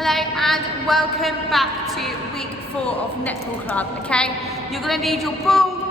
Hello and welcome back to week 4 of Netball Club, okay? You're going to need your ball,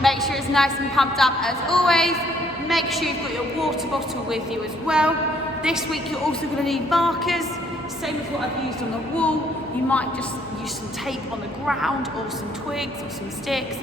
make sure it's nice and pumped up as always, make sure you've got your water bottle with you as well. This week you're also going to need markers, same as what I've used on the wall. You might just use some tape on the ground or some twigs or some sticks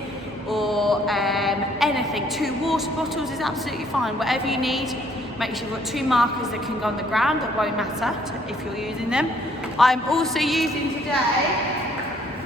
or anything. 2 water bottles is absolutely fine, whatever you need. Make sure you've got 2 markers that can go on the ground, that won't matter if you're using them. I'm also using today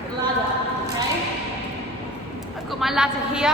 the ladder, okay? I've got my ladder here,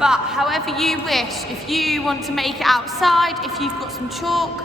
but however you wish, if you want to make it outside, if you've got some chalk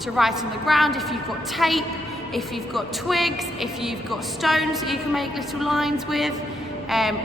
to write on the ground, if you've got tape, if you've got twigs, if you've got stones that you can make little lines with,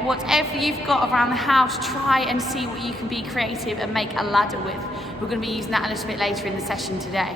whatever you've got around the house, try and see what you can be creative and make a ladder with. We're going to be using that a little bit later in the session today.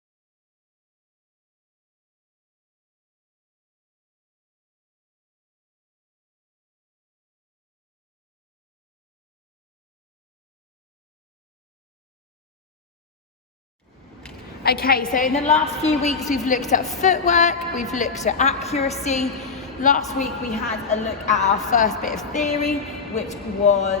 Okay, so in the last few weeks we've looked at footwork, we've looked at accuracy. Last week we had a look at our first bit of theory, which was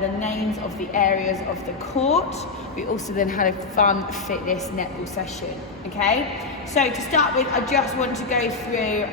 the names of the areas of the court. We also then had a fun fitness netball session, okay? So to start with, I just want to go through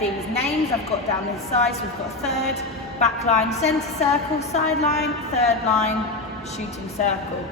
these names I've got down this side. So we've got third, back line, centre circle, sideline, third line, shooting circle.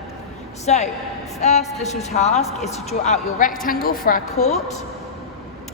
So first little task is to draw out your rectangle for our court.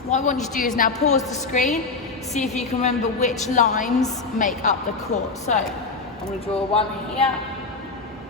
What I want you to do is now pause the screen, see if you can remember which lines make up the court. So I'm going to draw one here.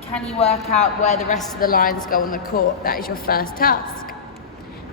Can you work out where the rest of the lines go on the court? That is your first task.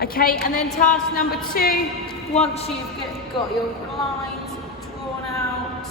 Okay, and then task number 2, once you've got your lines drawn out,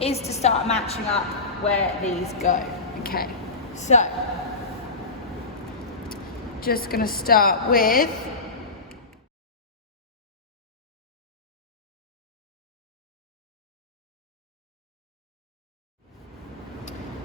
is to start matching up where these go. Okay, so just going to start with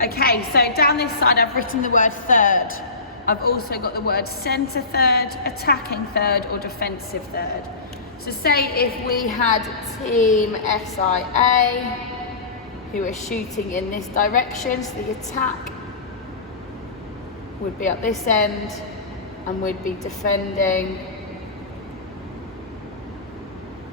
okay, so down this side I've written the word third. I've also got the word centre third, attacking third or defensive third. So say if we had team SIA who are shooting in this direction, so the attack would be up this end and we'd be defending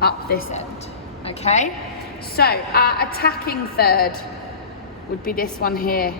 up this end, okay? So our attacking third would be this one here.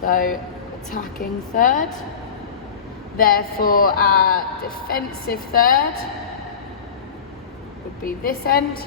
So attacking third. Therefore our defensive third would be this end.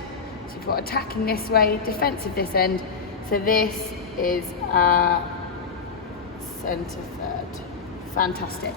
So you've got attacking this way, defensive this end. So this is our centre third. Fantastic.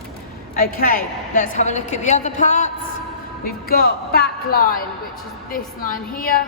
Okay, let's have a look at the other parts. We've got back line, which is this line here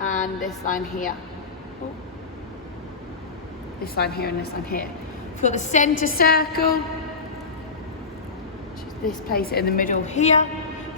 and this line here. Ooh. This line here and this line here. We've got the centre circle, which is this place in the middle here.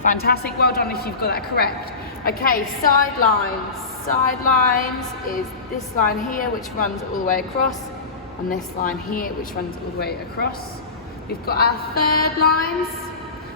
Fantastic, well done if you've got that correct. Okay, sidelines. Sidelines is this line here, which runs all the way across, and this line here, which runs all the way across. We've got our third lines.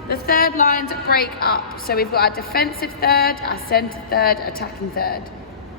The third lines break up. So we've got our defensive third, our centre third, attacking third.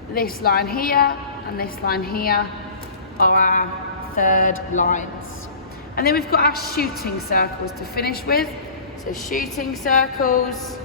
This line here and this line here are our third lines. And then we've got our shooting circles to finish with. So shooting circles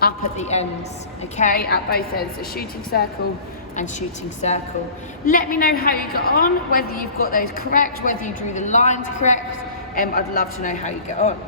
up at the ends, okay, at both ends, so shooting circle and shooting circle. Let me know how you got on, whether you've got those correct, whether you drew the lines correct. I'd love to know how you get on.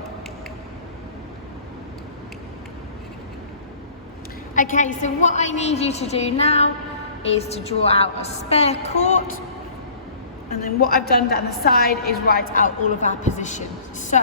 Okay, so what I need you to do now is to draw out a spare court, and then what I've done down the side is write out all of our positions. So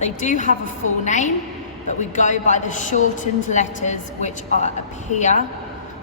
they do have a full name, but we go by the shortened letters which appear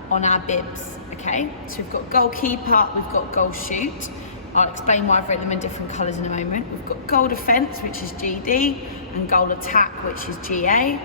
on our bibs, okay? So we've got goalkeeper, we've got goal shoot. I'll explain why I've written them in different colours in a moment. We've got goal defence, which is GD, and goal attack, which is GA.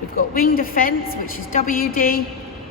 We've got wing defence, which is WD,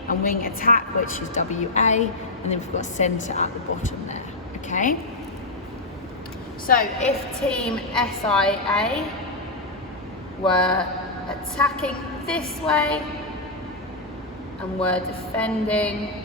and wing attack, which is WA, and then we've got centre at the bottom there, okay? So if team SIA were attacking this way and were defending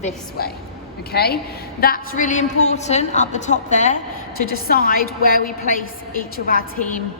this way, okay? That's really important up the top there to decide where we place each of our team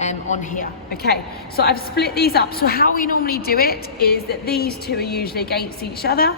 on here, okay? So I've split these up. So how we normally do it is that these two are usually against each other,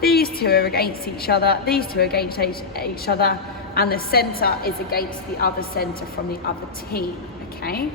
these two are against each other, these two are against each other, and the centre is against the other centre from the other team, okay?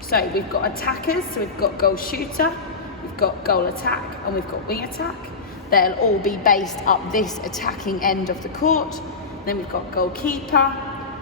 So we've got attackers, so we've got goal shooter, we've got goal attack, and we've got wing attack. They'll all be based up this attacking end of the court. Then we've got goalkeeper,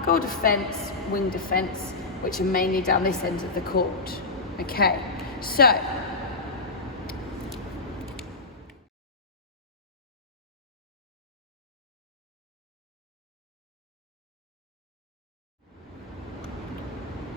goal defence, wing defence, which are mainly down this end of the court. Okay, so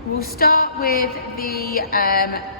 we'll start with the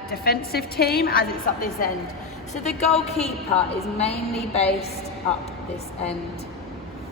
defensive team as it's up this end. So the goalkeeper is mainly based up this end.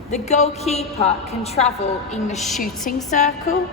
The goalkeeper can travel in the shooting circle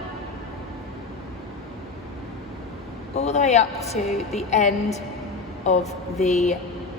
all the way up to the end of the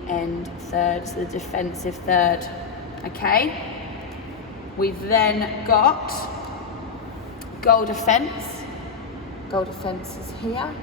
end third, so the defensive third, okay? We've then got goal defence. Goal defence is here.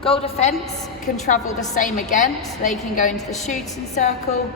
Goal defence can travel the same again, so they can go into the shooting circle,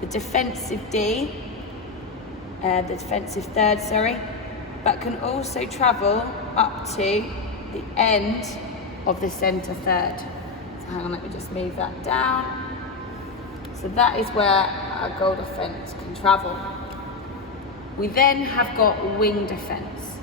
the defensive defensive third, but can also travel up to the end of the centre third. So hang on, let me just move that down. So that is where our goal defence can travel. We then have got wing defence.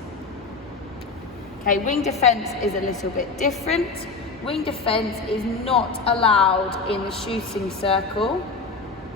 Okay, wing defence is a little bit different. Wing defence is not allowed in the shooting circle,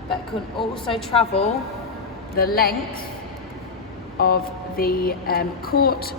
but can also travel the length of the court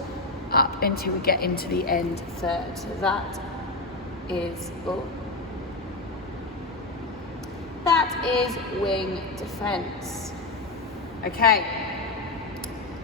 up until we get into the end third. So that is wing defence. Okay.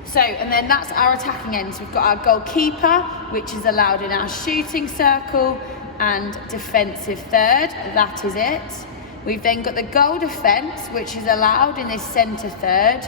So, and then that's our attacking end. So we've got our goalkeeper, which is allowed in our shooting circle, and defensive third, that is it. We've then got the goal defence, which is allowed in this centre third,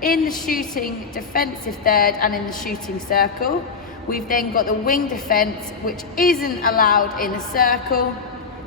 in the shooting defensive third, and in the shooting circle. We've then got the wing defence, which isn't allowed in the circle,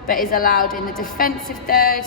but is allowed in the defensive third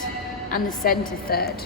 and the centre third.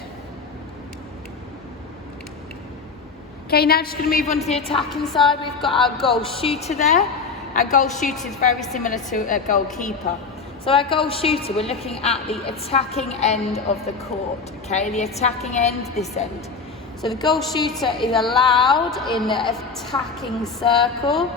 Okay, now just going to move on to the attacking side. We've got our goal shooter there. Our goal shooter is very similar to a goalkeeper. So our goal shooter, we're looking at the attacking end of the court, okay? The attacking end, this end. So the goal shooter is allowed in the attacking circle.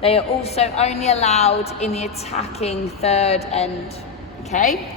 They are also only allowed in the attacking third end, okay?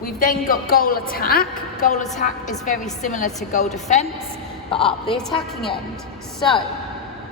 We've then got goal attack. Goal attack is very similar to goal defence, but up the attacking end. So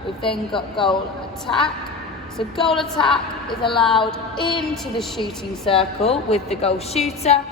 we've then got goal attack. So goal attack is allowed into the shooting circle with the goal shooter,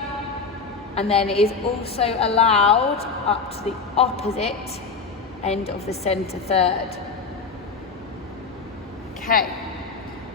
and then it is also allowed up to the opposite end of the centre third. Okay,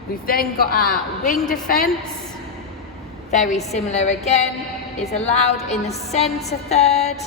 we've then got our wing defence, very similar again, is allowed in the centre third,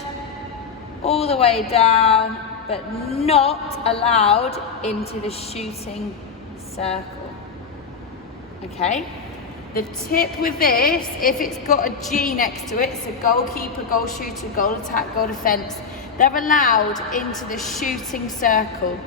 all the way down, but not allowed into the shooting circle. Okay, the tip with this, if it's got a G next to it, so goalkeeper, goal shooter, goal attack, goal defence, they're allowed into the shooting circle.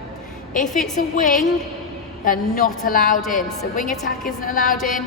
If it's a wing, they're not allowed in. So wing attack isn't allowed in,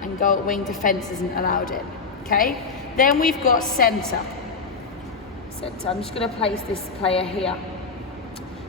and wing defence isn't allowed in. Okay, then we've got centre. I'm just going to place this player here.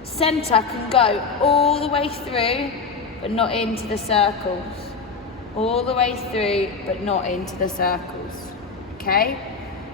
Centre can go all the way through, but not into the circles. All the way through, but not into the circles. Okay?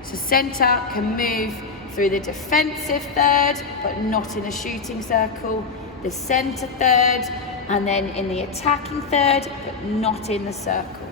So centre can move through the defensive third, but not in a shooting circle. The centre third, and then in the attacking third, but not in the circle.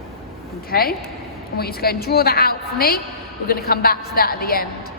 Okay? I want you to go and draw that out for me. We're going to come back to that at the end.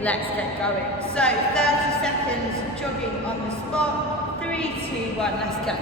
let's get going. So 30 seconds jogging on the spot. 3, 2, 1, let's go.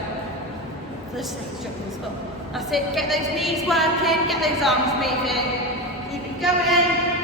30 seconds jogging on the spot. That's it, get those knees working, get those arms moving. Keep it going.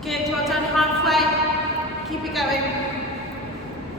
Good, well done, halfway. Keep it going.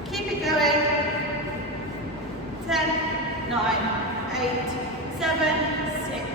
Keep it going. 10, 9, 8, 7, 6,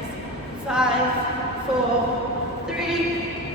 5, 4, 3,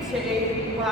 2, 1.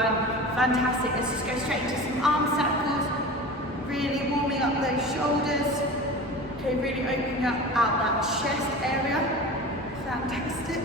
Fantastic. Let's just go straight into some arm circles. Really warming up those shoulders. Okay, really opening up out that chest area. Fantastic.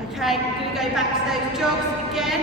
Okay, we're going to go back to those jogs again.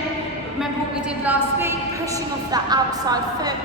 Remember what we did last week, pushing off that outside foot,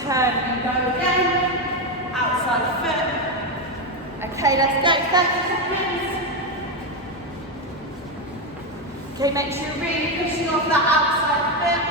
turn and go again, outside foot. Okay, let's go, 30 seconds. Okay, make sure you're really pushing off that outside foot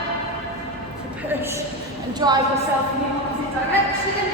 to push and drive yourself in the opposite direction.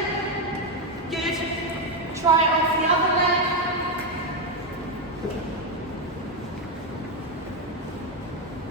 Good. Try it off the other leg.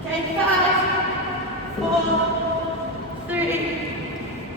Okay, 5, 4, 3,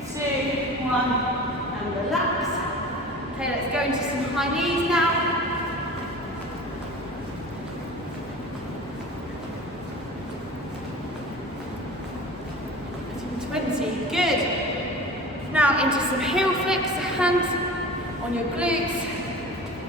2, 1, and relax. Okay, let's go into some high knees now. 20, good. Now into some heel flicks, hands on your glutes,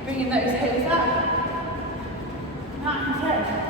bringing those heels up. 9 and 10.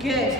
Good.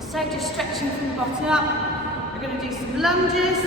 So just stretching from the bottom up. We're going to do some lunges.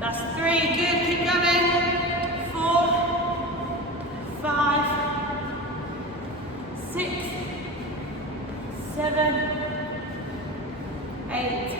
That's 3, good, keep going. 4, 5, 6, 7, 8,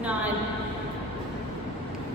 9,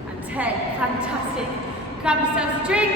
and 10. Fantastic. Grab yourself a drink.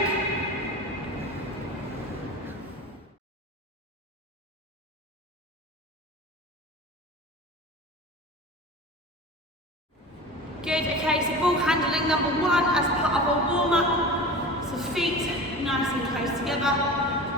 Good, okay, so ball handling number 1 as part of our warm-up. So feet nice and close together,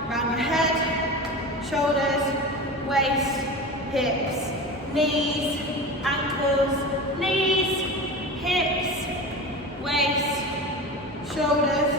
around your head, shoulders, waist, hips, knees, ankles, knees, hips, waist, shoulders,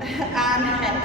and head.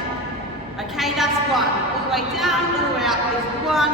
Okay, that's 1. All the way down, all the way up is 1.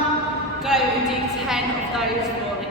Go and do 10 of those for me.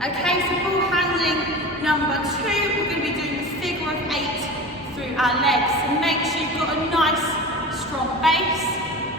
Okay, so ball handling number 2, we're going to be doing the figure of 8 through our legs. So make sure you've got a nice, strong base.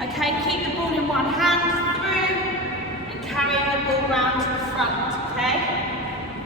Okay, keep the ball in one hand through and carrying the ball round to the front, okay?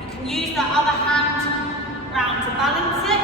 You can use that other hand round to balance it.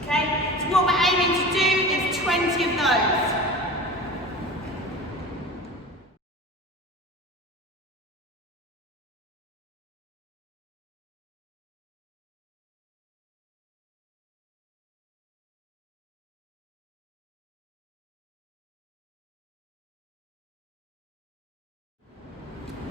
Okay, so what we're aiming to do is 20 of those.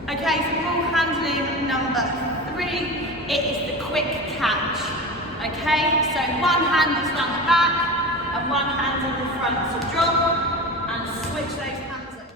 Okay, so ball handling number 3, it is the quick catch. Okay, so one hand is around the back and one hand in the front. So drop and switch those hands over.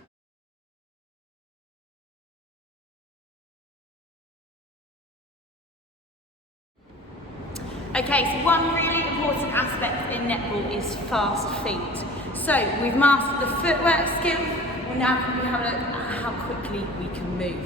Okay, so one really important aspect in netball is fast feet. So we've mastered the footwork skill. We're now going to have a look at how quickly we can move.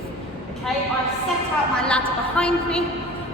Okay, I've set out my ladder behind me.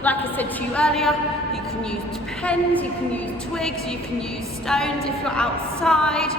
Like I said to you earlier, you can use pens, you can use twigs, you can use stones if you're outside.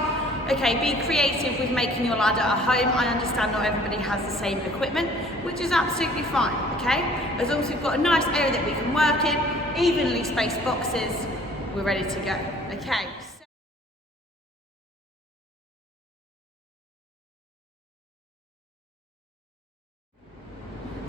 Okay, be creative with making your ladder at home. I understand not everybody has the same equipment, which is absolutely fine, okay? As long as we've got a nice area that we can work in, evenly spaced boxes, we're ready to go, okay?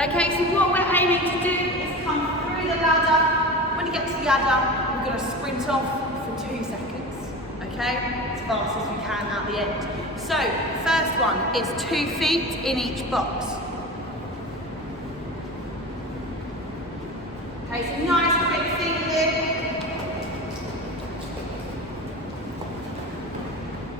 Okay, so what we're aiming to do is come through the ladder. When you get to the ladder, we're going to sprint off for 2 seconds. Okay, as fast as we can at the end. So, first one is 2 feet in each box. Okay, so nice quick feet here.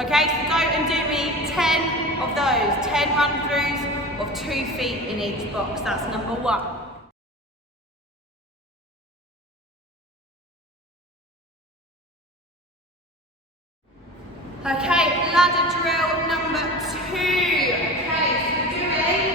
Okay, so go and do me 10 of those, 10 run-throughs of 2 feet in each box. That's number 1. Okay, ladder drill number 2. Okay, so we're doing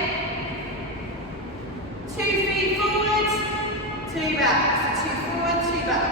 2 feet forward, 2 back. So 2 forward, 2 back.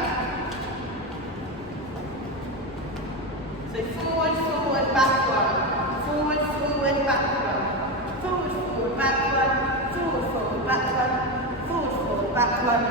So forward, forward, back 1. Forward, forward, back 1. Forward, forward, back 1. Forward, forward, back 1. Forward, forward, back 1.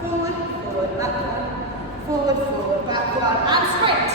Forward, forward, back 1. Forward, forward, back 1. And sprint.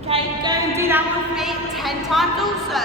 Okay, go and do that with me 10 times also.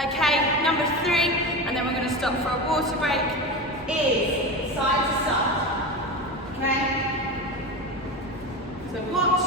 Okay, number 3, and then we're going to stop for a water break, is side to side. Okay? So watch,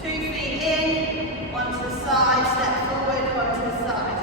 2 feet in, 1 to the side, step forward, 1 to the side.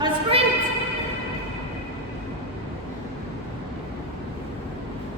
And sprint!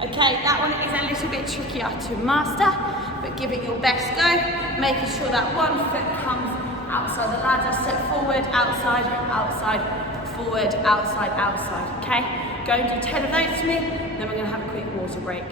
Okay, that one is a little bit trickier to master, but give it your best go, making sure that 1 foot comes outside the ladder, step forward, outside, outside, forward, outside, outside, okay? Go and do 10 of those to me, then we're going to have a quick water break.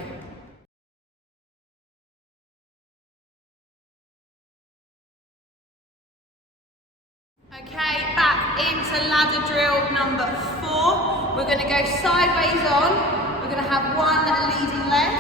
Okay, back into ladder drill number 4. We're going to go sideways on. We're going to have 1 leading leg,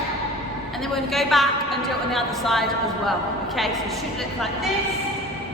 and then we're going to go back and do it on the other side as well. Okay, so it should look like this.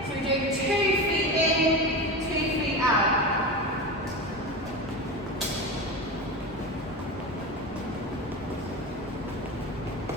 So we're doing 2 feet in, 2 feet out.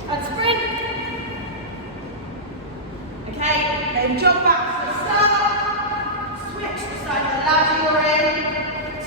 And sprint. Okay, then jog back to the start. Switch the side of the ladder you're in.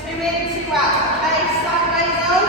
2 in, 2 out. Okay, sideways on.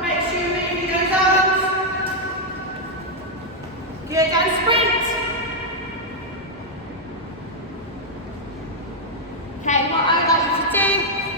Make sure you're moving those arms. Good, and sprint. Okay, what I would like you to do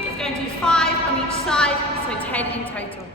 is go and do 5 on each side, so 10 in total.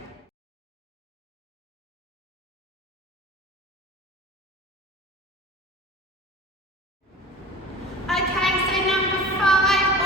Okay, so number 5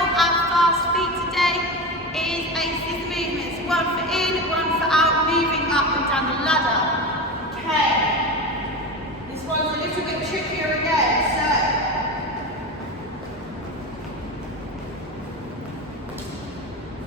of our fast feet today is assist movements. 1 foot in, 1 foot out, moving up and down the ladder. Okay, this one's a little bit trickier again,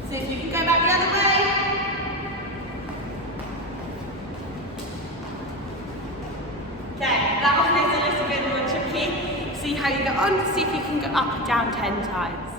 so if you can go back the other way. Okay, that one is a little bit more tricky. See how you get on, see if you can go up and down 10 times.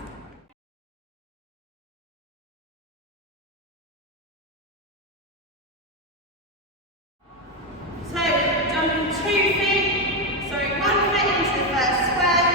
So, jumping 2 feet, 1 foot into the first square,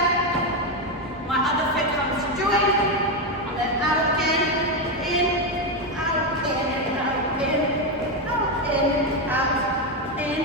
my other foot comes to join, and then out again, in, out, in, out, in, out, in, out, in,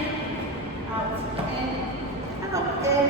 out, in, out, in,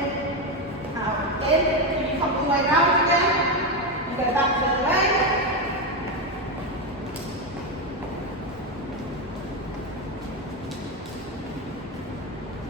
out, in. Can you come all the way round again? You go back the other way.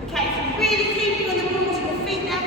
Okay, so really keeping on the balls of your feet there,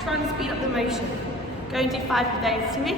trying to speed up the motion. Go and do 5 of those to me.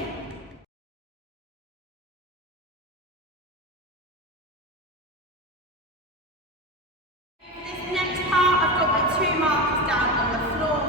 For this next part, I've got my 2 markers down on the floor.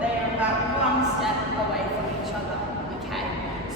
They are about 1 step away from each other. Okay,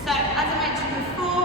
so as I mentioned before,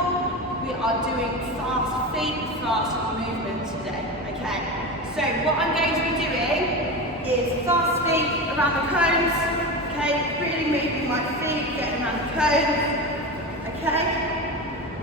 we are doing fast feet, fast movement today. Okay, so what I'm going to be doing is fast feet around the cones, okay, really moving my feet, getting around the cones, okay,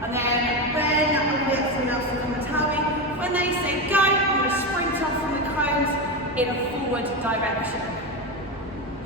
And then when I'm going to get someone else to come and tell me, when they say go, I'm going to sprint off from the cones in a forward direction.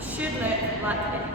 Should look like this.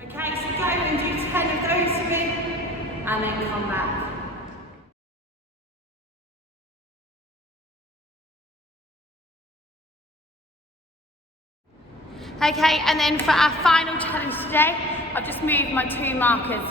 Okay, so go and do 10 of those for me, and then come back. Okay, and then for our final challenge today, I've just moved my 2 markers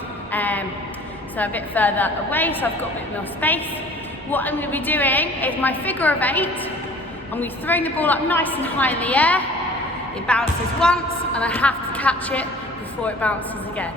so a bit further away, so I've got a bit more space. What I'm going to be doing is my figure of 8. I'm going to be throwing the ball up nice and high in the air. It bounces once, and I have to catch it before it bounces again.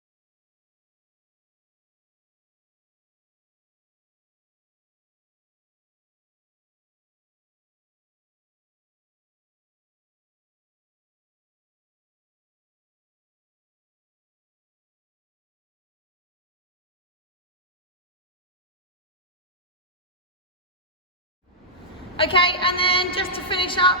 Okay, and then just to finish up,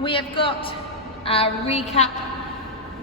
we have got our recap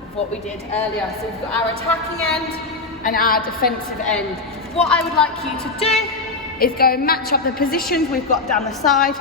of what we did earlier. So we've got our attacking end and our defensive end. What I would like you to do is go and match up the positions we've got down the side.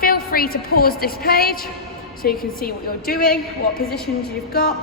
Feel free to pause this page so you can see what you're doing, what positions you've got,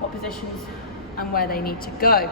what positions and where they need to go.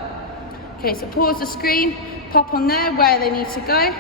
Okay, so pause the screen, pop on there where they need to go,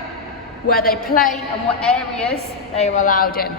where they play and what areas they are allowed in.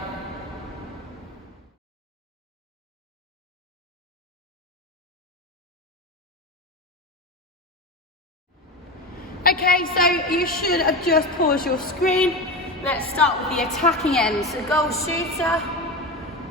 Okay, so you should have just paused your screen. Let's start with the attacking end. So goal shooter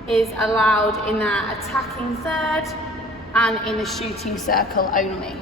is allowed in that attacking third and in the shooting circle only.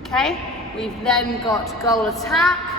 Okay, we've then got goal attack.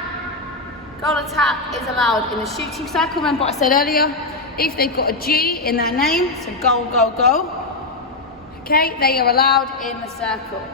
Goal attack is allowed in the shooting circle. Remember what I said earlier? If they've got a G in their name, so goal, goal, goal, okay, they are allowed in the circle.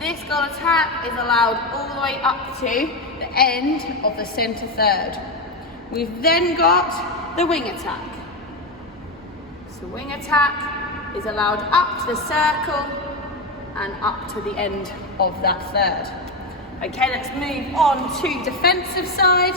This goal attack is allowed all the way up to the end of the centre third. We've then got the wing attack. So wing attack is allowed up to the circle and up to the end of that third. Okay, let's move on to defensive side.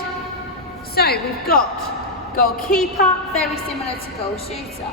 So we've got goalkeeper, very similar to goal shooter.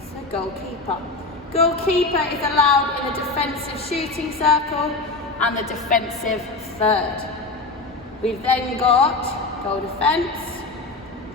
So goalkeeper. Goalkeeper is allowed in the defensive shooting circle and the defensive third. We've then got goal defence.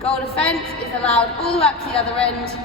Goal defence is allowed all the way up to the other end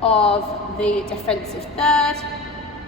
of the defensive third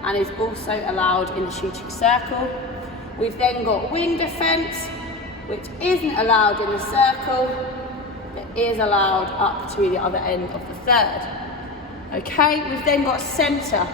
and is also allowed in the shooting circle. We've then got wing defence, which isn't allowed in the circle, but is allowed up to the other end of the third. Okay, we've then got centre.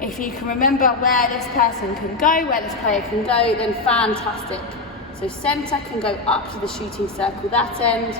If you can remember where this person can go, where this player can go, then fantastic. So centre can go up to the shooting circle that end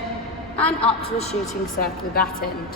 and up to the shooting circle that end.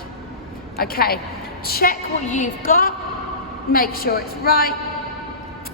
Okay, check what you've got, make sure it's right,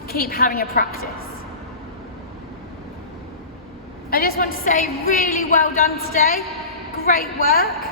keep having a practice. I just want to say really well done today, great work.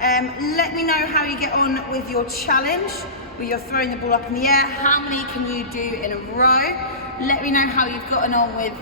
Let me know how you get on with your challenge, where you're throwing the ball up in the air. How many can you do in a row? Let me know how you've gotten on with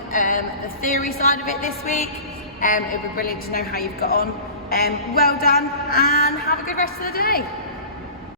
the theory side of it this week. It would be brilliant to know how you've got on. Well done and have a good rest of the day.